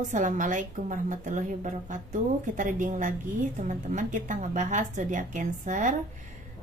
Assalamualaikum warahmatullahi wabarakatuh. Kita reading lagi teman-teman. Kita ngebahas zodiak Cancer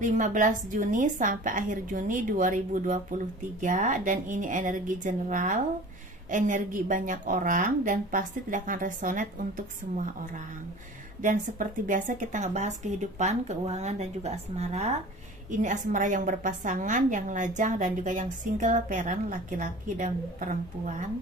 15 Juni sampai akhir Juni 2023. Dan ini energi general, energi banyak orang, dan pasti tidak akan resonate untuk semua orang. Dan seperti biasa kita ngebahas kehidupan, keuangan, dan juga asmara. Ini asmara yang berpasangan, yang lajang, dan juga yang single parent, laki-laki dan perempuan.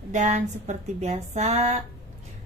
Dan seperti biasa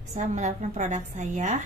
saya menawarkan produk saya.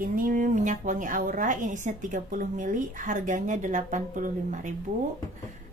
Ini minyak wangi aura, ini isinya 30 ml, harganya 85.000.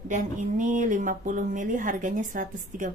Dan ini 50 ml, harganya 130.000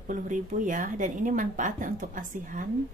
ya. Dan ini manfaatnya untuk asihan,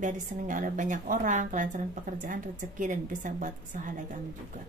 biar disenangi oleh banyak orang, kelancaran pekerjaan, rezeki, dan bisa buat usaha dagang juga.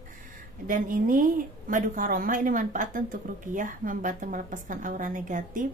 Dan ini madu karoma, ini manfaatnya untuk ruqyah, membantu melepaskan aura negatif,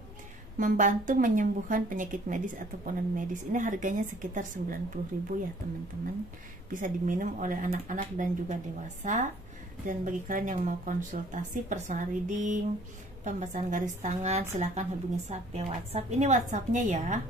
membantu menyembuhkan penyakit medis ataupun non medis. Ini harganya sekitar 90.000 ya teman-teman. Bisa diminum oleh anak-anak dan juga dewasa. Dan bagi kalian yang mau konsultasi personal reading, pembahasan garis tangan, silahkan hubungi saya via WhatsApp. Ini WhatsAppnya ya.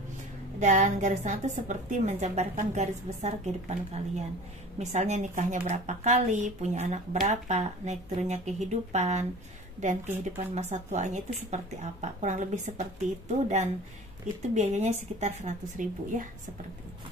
Dan garis tangan itu seperti menjabarkan garis besar kehidupan kalian. Misalnya nikahnya berapa kali, punya anak berapa, naik turunnya kehidupan, dan kehidupan masa tuanya itu seperti apa, kurang lebih seperti itu. Dan itu biayanya sekitar 100.000 ya, seperti itu.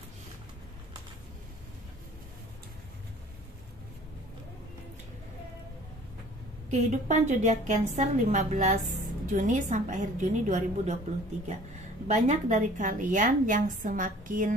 Kehidupan zodiak Cancer 15 Juni sampai akhir Juni 2023. Banyak dari kalian yang semakin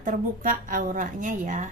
terbuka auranya ya,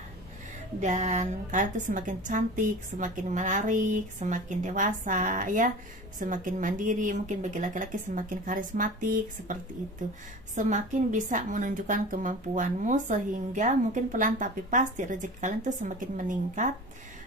dan kalian tuh semakin cantik, semakin menarik, semakin dewasa ya, semakin mandiri. Mungkin bagi laki-laki semakin karismatik, seperti itu. Semakin bisa menunjukkan kemampuanmu, sehingga mungkin pelan tapi pasti rezeki kalian tuh semakin meningkat.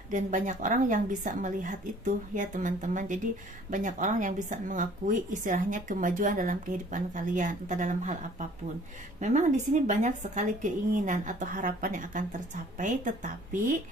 Dan banyak orang yang bisa melihat itu ya teman-teman. Jadi banyak orang yang bisa mengakui istilahnya kemajuan dalam kehidupan kalian, entah dalam hal apapun. Memang di sini banyak sekali keinginan atau harapan yang akan tercapai, tetapi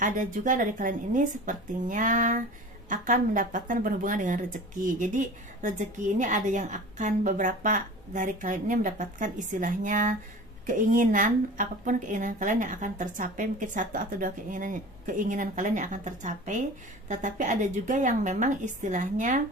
ada juga dari kalian ini sepertinya akan mendapatkan berhubungan dengan rezeki. Jadi rezeki ini ada yang akan, beberapa dari kalian ini mendapatkan istilahnya keinginan, apapun keinginan kalian yang akan tercapai. Mungkin satu atau dua keinginan kalian yang akan tercapai. Tetapi ada juga yang memang istilahnya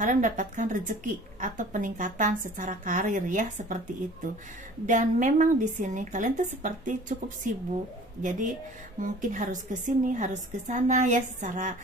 kalian mendapatkan rezeki atau peningkatan secara karir ya, seperti itu. Dan memang di sini kalian tuh seperti cukup sibuk. Jadi mungkin harus ke sini, harus ke sana ya, secara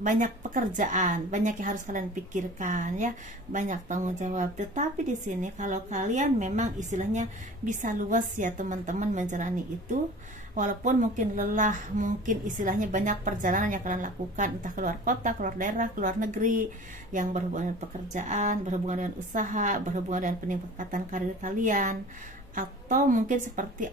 banyak pekerjaan, banyak yang harus kalian pikirkan ya, banyak tanggung jawab. Tetapi di sini kalau kalian memang istilahnya bisa luas ya teman-teman menjalani itu, walaupun mungkin lelah, mungkin istilahnya banyak perjalanan yang kalian lakukan, entah keluar kota, keluar daerah, keluar negeri, yang berhubungan dengan pekerjaan, berhubungan dengan usaha, berhubungan dengan peningkatan karir kalian, atau mungkin seperti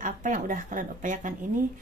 apa yang udah kalian upayakan ini.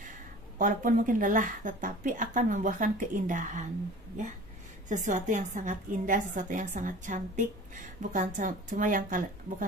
Walaupun mungkin lelah, tetapi akan membuahkan keindahan ya, sesuatu yang sangat indah, sesuatu yang sangat cantik. Bukan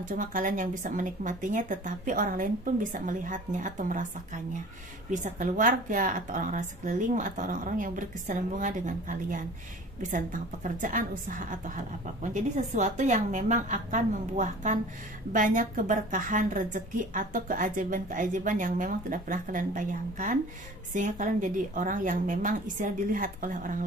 cuma kalian yang bisa menikmatinya, tetapi orang lain pun bisa melihatnya atau merasakannya. Bisa keluarga atau orang-orang sekelilingmu, atau orang-orang yang berkesinambungan dengan kalian. Bisa tentang pekerjaan, usaha, atau hal apapun. Jadi sesuatu yang memang akan membuahkan banyak keberkahan, rezeki, atau keajaiban-keajaiban yang memang tidak pernah kalian bayangkan, sehingga kalian menjadi orang yang memang istilah dilihat oleh orang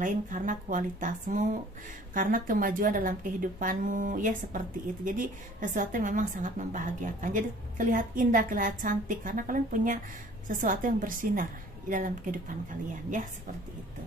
lain karena kualitasmu, karena kemajuan dalam kehidupanmu ya, seperti itu. Jadi sesuatu yang memang sangat membahagiakan. Jadi terlihat indah, terlihat cantik, karena kalian punya sesuatu yang bersinar di dalam kehidupan kalian ya, seperti itu.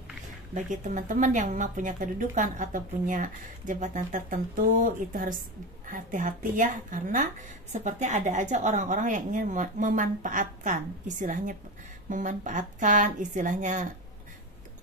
Bagi teman-teman yang memang punya kedudukan atau punya jabatan tertentu, itu harus hati-hati ya, karena seperti ada aja orang-orang yang ingin memanfaatkan istilahnya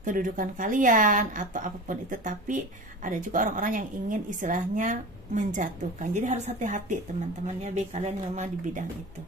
kedudukan kalian atau apapun itu. Tapi ada juga orang-orang yang ingin istilahnya menjatuhkan. Jadi harus hati-hati teman-teman ya, bagi kalian yang memang di bidang itu,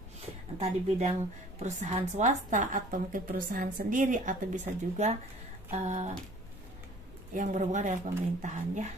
entah di bidang perusahaan swasta atau mungkin perusahaan sendiri, atau bisa juga yang berhubungan dengan pemerintahan ya.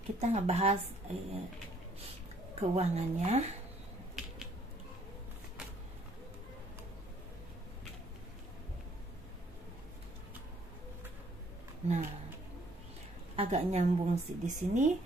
Kita ngebahas keuangannya. Nah, agak nyambung sih di sini.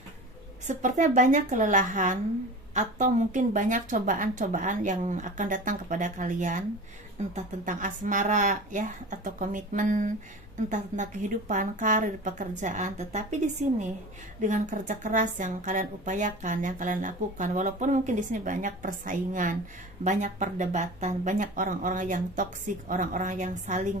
sepertinya banyak kelelahan atau mungkin banyak cobaan-cobaan yang akan datang kepada kalian, entah tentang asmara ya, atau komitmen, entah tentang kehidupan, karir, pekerjaan. Tetapi di sini dengan kerja keras yang kalian upayakan, yang kalian lakukan, walaupun mungkin di sini banyak persaingan, banyak perdebatan, banyak orang-orang yang toksik, orang-orang yang saling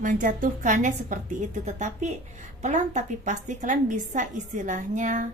menjatuhkannya seperti itu, tetapi pelan tapi pasti kalian bisa istilahnya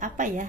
apa ya,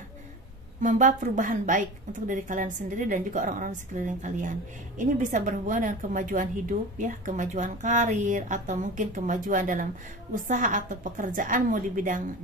membawa perubahan baik untuk diri kalian sendiri dan juga orang-orang di sekeliling kalian. Ini bisa berhubungan dengan kemajuan hidup ya, kemajuan karir, atau mungkin kemajuan dalam usaha atau pekerjaanmu di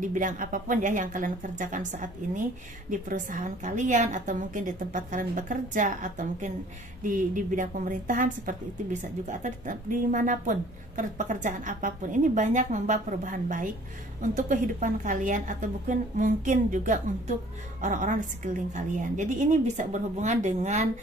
bidang apapun ya yang kalian kerjakan saat ini, di perusahaan kalian, atau mungkin di tempat kalian bekerja, atau mungkin di bidang pemerintahan seperti itu bisa juga, atau di manapun pekerjaan apapun. Ini banyak membawa perubahan baik untuk kehidupan kalian, atau mungkin juga untuk orang-orang di sekeliling kalian. Jadi ini bisa berhubungan dengan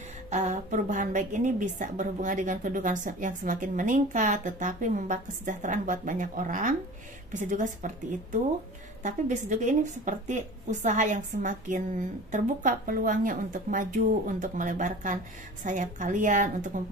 perubahan baik, ini bisa berhubungan dengan kedudukan yang semakin meningkat, tetapi membawa kesejahteraan buat banyak orang. Bisa juga seperti itu. Tapi bisa juga ini seperti usaha yang semakin terbuka peluangnya untuk maju, untuk melebarkan sayap kalian, untuk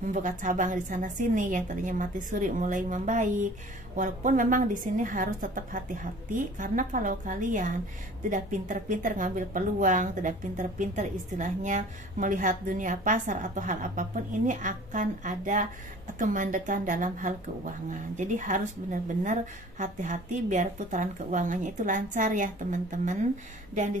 membuka cabang di sana sini yang tadinya mati suri mulai membaik. Walaupun memang di sini harus tetap hati-hati, karena kalau kalian tidak pintar-pintar ngambil peluang, tidak pintar-pintar istilahnya melihat dunia pasar atau hal apapun, ini akan ada kemandekan dalam hal keuangan. Jadi harus benar-benar hati-hati biar putaran keuangannya itu lancar ya teman-teman. Dan di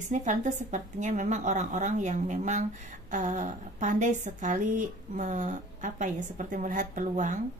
sini kalian tuh sepertinya memang orang-orang yang memang pandai sekali seperti melihat peluang,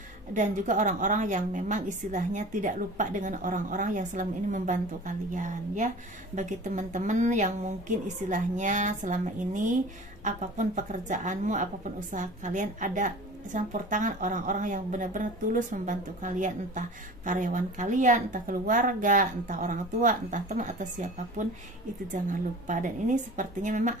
dan juga orang-orang yang memang istilahnya tidak lupa dengan orang-orang yang selama ini membantu kalian ya. Bagi teman-teman yang mungkin istilahnya selama ini apapun pekerjaanmu, apapun usaha kalian, ada campur tangan orang-orang yang benar-benar tulus membantu kalian, entah karyawan kalian, entah keluarga, entah orang tua, entah teman atau siapapun, itu jangan lupa. Dan ini sepertinya memang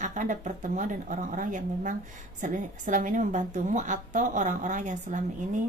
akan ada pertemuan dan orang-orang yang memang selama ini membantumu, atau orang-orang yang selama ini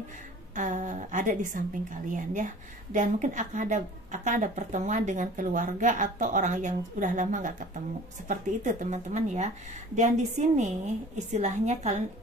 ada di samping kalian ya. Dan mungkin akan ada pertemuan dengan keluarga atau orang yang udah lama nggak ketemu, seperti itu teman-teman ya. Dan di sini istilahnya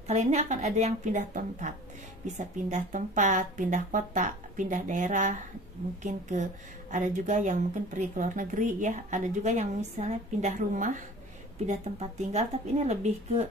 kalian ini akan ada yang pindah tempat, bisa pindah tempat, pindah kota, pindah daerah, mungkin ada juga yang mungkin pergi ke luar negeri ya, ada juga yang misalnya pindah rumah, pindah tempat tinggal. Tapi ini lebih ke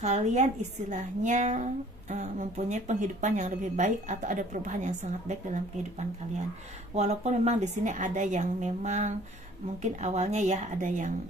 kalian istilahnya mempunyai penghidupan yang lebih baik, atau ada perubahan yang sangat baik dalam kehidupan kalian. Walaupun memang di sini ada yang memang mungkin awalnya ya ada yang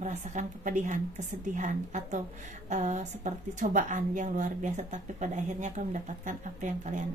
merasakan kepedihan, kesedihan, atau seperti cobaan yang luar biasa, tapi pada akhirnya kalian mendapatkan apa yang kalian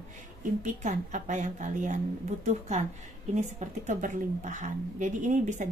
impikan, apa yang kalian butuhkan. Ini seperti keberlimpahan. Jadi ini bisa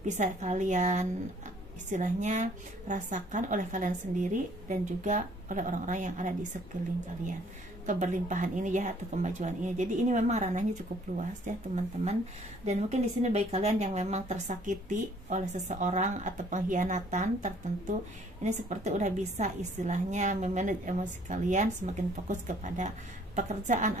kalian istilahnya rasakan oleh kalian sendiri dan juga oleh orang-orang yang ada di sekeliling kalian, keberlimpahan ini ya, atau kemajuan ini. Jadi ini memang ranahnya cukup luas ya teman-teman. Dan mungkin di sini bagi kalian yang memang tersakiti oleh seseorang atau pengkhianatan tertentu, ini seperti udah bisa istilahnya memanage emosi kalian, semakin fokus kepada pekerjaan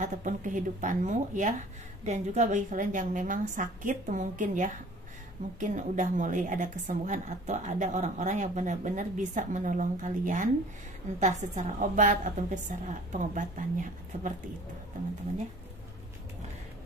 ataupun kehidupanmu ya. Dan juga bagi kalian yang memang sakit, mungkin udah mulai ada kesembuhan, atau ada orang-orang yang benar-benar bisa menolong kalian, entah secara obat atau mungkin secara pengobatannya, seperti itu teman-teman ya.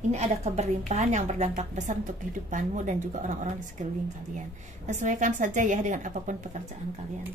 Ini ada keberlimpahan yang berdampak besar untuk kehidupanmu dan juga orang-orang di sekeliling kalian. Sesuaikan saja ya dengan apapun pekerjaan kalian.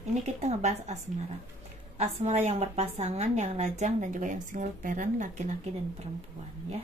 Ini kita ngebahas asmara yang berpasangan, yang lajang, dan juga yang single parent, laki-laki dan perempuan ya.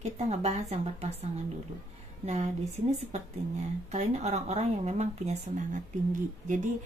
Kita ngebahas yang berpasangan dulu. Nah di sini sepertinya kalian ini orang-orang yang memang punya semangat tinggi. Jadi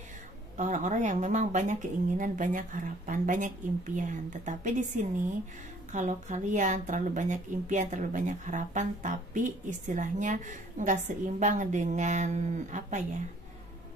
orang-orang yang memang banyak keinginan, banyak harapan, banyak impian. Tetapi di sini kalau kalian terlalu banyak impian, terlalu banyak harapan, tapi istilahnya nggak seimbang dengan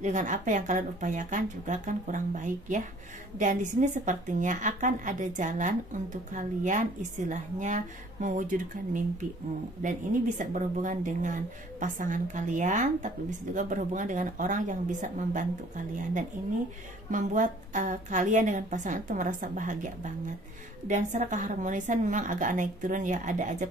dengan apa yang kalian upayakan juga kan kurang baik ya. Dan di sini sepertinya akan ada jalan untuk kalian istilahnya mewujudkan mimpimu, dan ini bisa berhubungan dengan pasangan kalian, tapi bisa juga berhubungan dengan orang yang bisa membantu kalian, dan ini membuat kalian dengan pasangan itu merasa bahagia banget. Dan secara keharmonisan memang agak naik turun ya, ada aja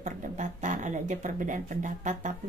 perdebatan, ada aja perbedaan pendapat, tapi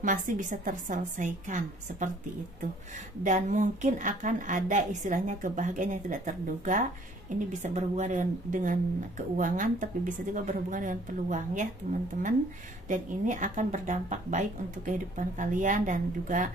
masih bisa terselesaikan seperti itu. Dan mungkin akan ada istilahnya kebahagiaan yang tidak terduga. Ini bisa berhubungan dengan keuangan, tapi bisa juga berhubungan dengan peluang ya teman-teman. Dan ini akan berdampak baik untuk kehidupan kalian dan juga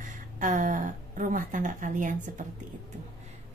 rumah tangga kalian seperti itu.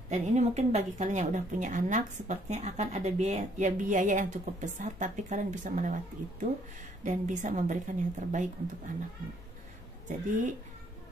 Dan ini mungkin bagi kalian yang udah punya anak, sepertinya akan ada biaya yang cukup besar, tapi kalian bisa melewati itu dan bisa memberikan yang terbaik untuk anakmu. Jadi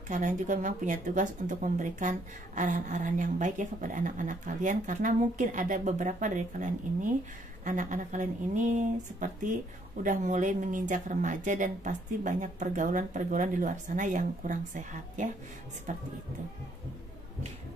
kalian juga memang punya tugas untuk memberikan arahan-arahan yang baik ya kepada anak-anak kalian, karena mungkin ada beberapa dari kalian ini, anak-anak kalian ini seperti udah mulai menginjak remaja, dan pasti banyak pergaulan-pergaulan di luar sana yang kurang sehat ya, seperti itu.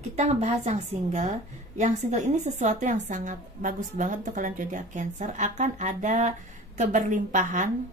Kita ngebahas yang single. Yang single ini sesuatu yang sangat bagus banget untuk kalian zodiak Cancer. Akan ada keberlimpahan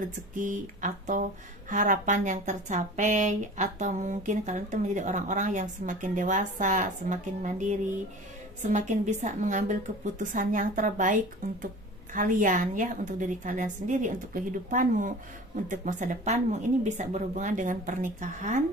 rezeki atau harapan yang tercapai, atau mungkin kalian itu menjadi orang-orang yang semakin dewasa, semakin mandiri, semakin bisa mengambil keputusan yang terbaik untuk kalian ya, untuk diri kalian sendiri, untuk kehidupanmu, untuk masa depanmu. Ini bisa berhubungan dengan pernikahan,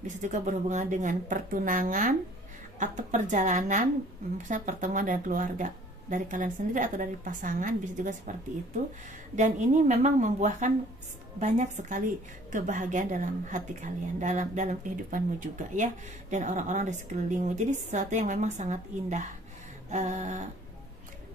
bisa juga berhubungan dengan pertunangan atau perjalanan, misalnya pertemuan dengan keluarga dari kalian sendiri atau dari pasangan, bisa juga seperti itu. Dan ini memang membuahkan banyak sekali kebahagiaan dalam hati kalian, dalam kehidupanmu juga ya, dan orang-orang di sekelilingmu. Jadi sesuatu yang memang sangat indah.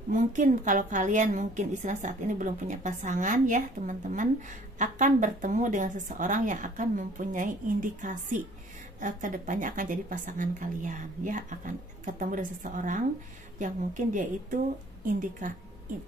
Mungkin kalau kalian mungkin istilah saat ini belum punya pasangan ya teman-teman, akan bertemu dengan seseorang yang akan mempunyai indikasi kedepannya akan jadi pasangan kalian ya, akan ketemu dengan seseorang yang mungkin dia itu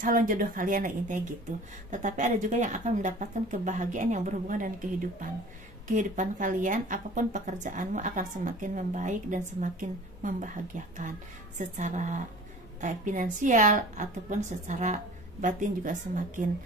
calon jodoh kalian lah intinya gitu. Tetapi ada juga yang akan mendapatkan kebahagiaan yang berhubungan dengan kehidupan kalian. Apapun pekerjaanmu akan semakin membaik dan semakin membahagiakan secara finansial ataupun secara batin, juga semakin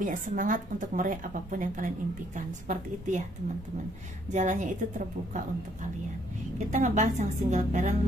punya semangat untuk meraih apapun yang kalian impikan. Seperti itu ya teman-teman, jalannya itu terbuka untuk kalian. Kita ngebahas yang single parent,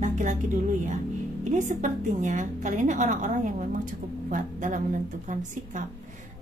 laki-laki dulu ya. Ini sepertinya kalian ini orang-orang yang memang cukup kuat dalam menentukan sikap,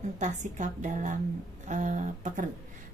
entah sikap dalam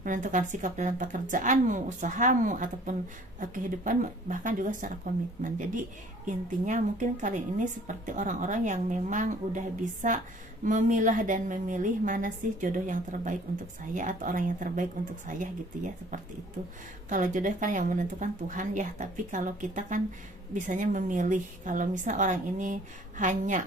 menentukan sikap dalam pekerjaanmu, usahamu, ataupun kehidupan, bahkan juga secara komitmen. Jadi intinya mungkin kalian ini seperti orang-orang yang memang udah bisa memilah dan memilih mana sih jodoh yang terbaik untuk saya, atau orang yang terbaik untuk saya gitu ya, seperti itu. Kalau jodoh kan yang menentukan Tuhan ya, tapi kalau kita kan bisanya memilih. Kalau misal orang ini hanya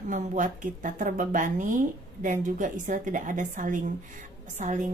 membuat kita terbebani dan juga istilah tidak ada saling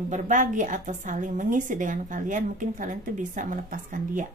berbagi atau saling mengisi dengan kalian, mungkin kalian tuh bisa melepaskan dia.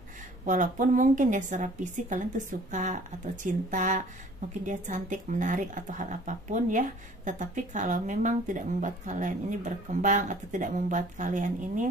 Walaupun mungkin ya secara fisik kalian tuh suka atau cinta, mungkin dia cantik, menarik atau hal apapun ya, tetapi kalau memang tidak membuat kalian ini berkembang atau tidak membuat kalian ini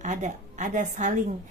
ada saling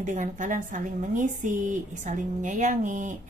dengan kalian, saling mengisi, saling menyayangi,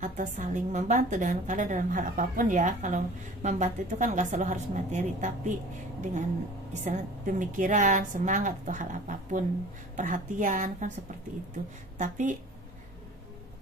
atau saling membantu dengan kalian dalam hal apapun ya. Kalau membantu itu kan nggak selalu harus materi, tapi dengan istilah pemikiran, semangat atau hal apapun, perhatian kan seperti itu. Tapi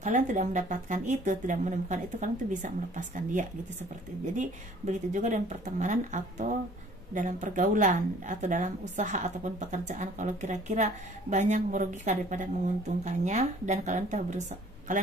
kalian tidak mendapatkan itu, tidak menemukan itu, kalian tuh bisa melepaskan dia gitu, seperti itu. Jadi begitu juga dengan pertemanan atau dalam pergaulan atau dalam usaha ataupun pekerjaan. Kalau kira-kira banyak merugikan daripada menguntungkannya, dan kalian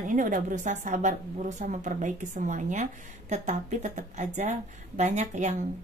ini udah berusaha sabar, berusaha memperbaiki semuanya, tetapi tetap aja banyak yang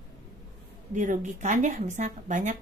dirugikan ya, misalnya kalian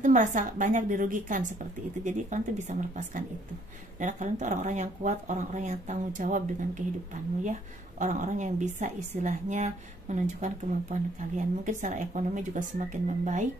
tuh merasa banyak dirugikan seperti itu. Jadi kalian tuh bisa melepaskan itu, dan kalian tuh orang-orang yang kuat, orang-orang yang tanggung jawab dengan kehidupanmu ya, orang-orang yang bisa istilahnya menunjukkan kemampuan kalian. Mungkin secara ekonomi juga semakin membaik,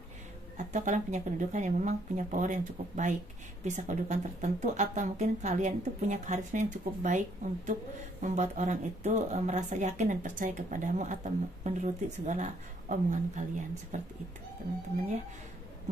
atau kalian punya kedudukan yang memang punya power yang cukup baik, bisa kedudukan tertentu, atau mungkin kalian itu punya karisma yang cukup baik untuk membuat orang itu merasa yakin dan percaya kepadamu atau menuruti segala omongan kalian. Seperti itu teman-teman ya.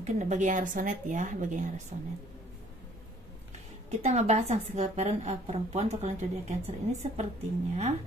Mungkin bagi yang resonate ya, bagi yang resonate. kita ngebahas yang single parent perempuan untuk kalian zodiak Cancer ini, sepertinya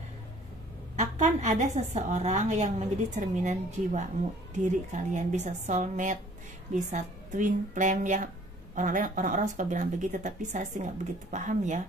akan ada seseorang yang menjadi cerminan jiwamu, diri kalian, bisa soulmate, bisa twin flame ya, orang-orang suka bilang begitu, tapi saya sih nggak begitu paham ya.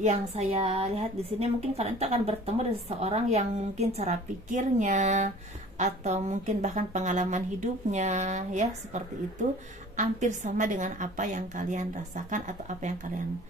Yang saya lihat di sini mungkin kalian tuh akan bertemu dengan seseorang yang mungkin cara pikirnya atau mungkin bahkan pengalaman hidupnya ya seperti itu hampir sama dengan apa yang kalian rasakan atau apa yang kalian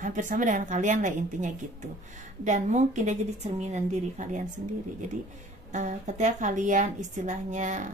hampir sama dengan kalian lah intinya gitu. Dan mungkin dia jadi cerminan diri kalian sendiri. Jadi ketika kalian istilahnya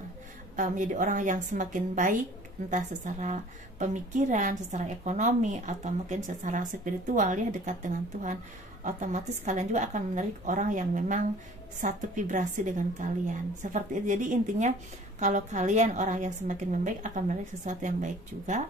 menjadi orang yang semakin baik, entah secara pemikiran, secara ekonomi, atau mungkin secara spiritual ya, dekat dengan Tuhan, otomatis kalian juga akan menarik orang yang memang satu vibrasi dengan kalian seperti itu. Jadi intinya kalau kalian orang yang semakin membaik akan menarik sesuatu yang baik juga.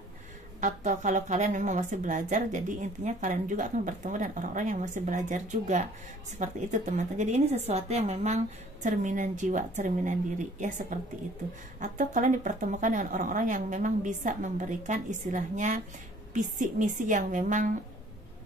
Atau kalau kalian memang masih belajar, jadi intinya kalian juga akan bertemu dengan orang-orang yang masih belajar juga seperti itu teman-teman. Jadi ini sesuatu yang memang cerminan jiwa, cerminan diri ya seperti itu. Atau kalian dipertemukan dengan orang-orang yang memang bisa memberikan istilahnya visi misi yang memang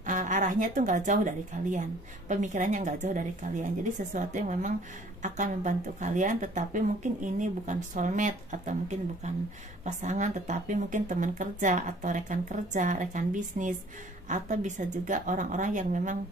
arahnya tuh nggak jauh dari kalian, pemikirannya nggak jauh dari kalian. Jadi sesuatu yang memang akan membantu kalian, tetapi mungkin ini bukan soulmate atau mungkin bukan pasangan, tetapi mungkin teman kerja atau rekan kerja, rekan bisnis, atau bisa juga orang-orang yang memang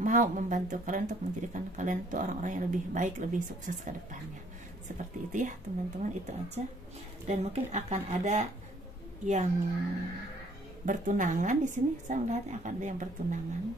mau membantu kalian untuk menjadikan kalian tuh orang-orang yang lebih baik, lebih sukses ke depannya. Seperti itu ya teman-teman, itu aja. Dan mungkin akan ada yang bertunangan di sini, saya melihatnya akan ada yang bertunangan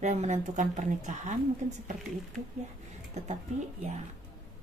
dan menentukan pernikahan, mungkin seperti itu ya. Tetapi ya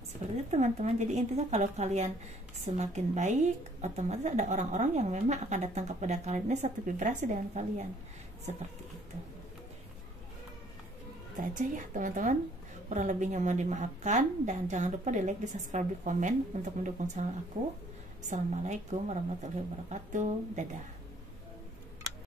seperti itu teman-teman. Jadi intinya kalau kalian semakin baik, otomatis ada orang-orang yang memang akan datang kepada kalian, ini satu vibrasi dengan kalian seperti itu. Itu aja ya teman-teman, kurang lebihnya mohon dimaafkan, dan jangan lupa di like, di subscribe, di komen untuk mendukung channel aku. Assalamualaikum warahmatullahi wabarakatuh. Dadah.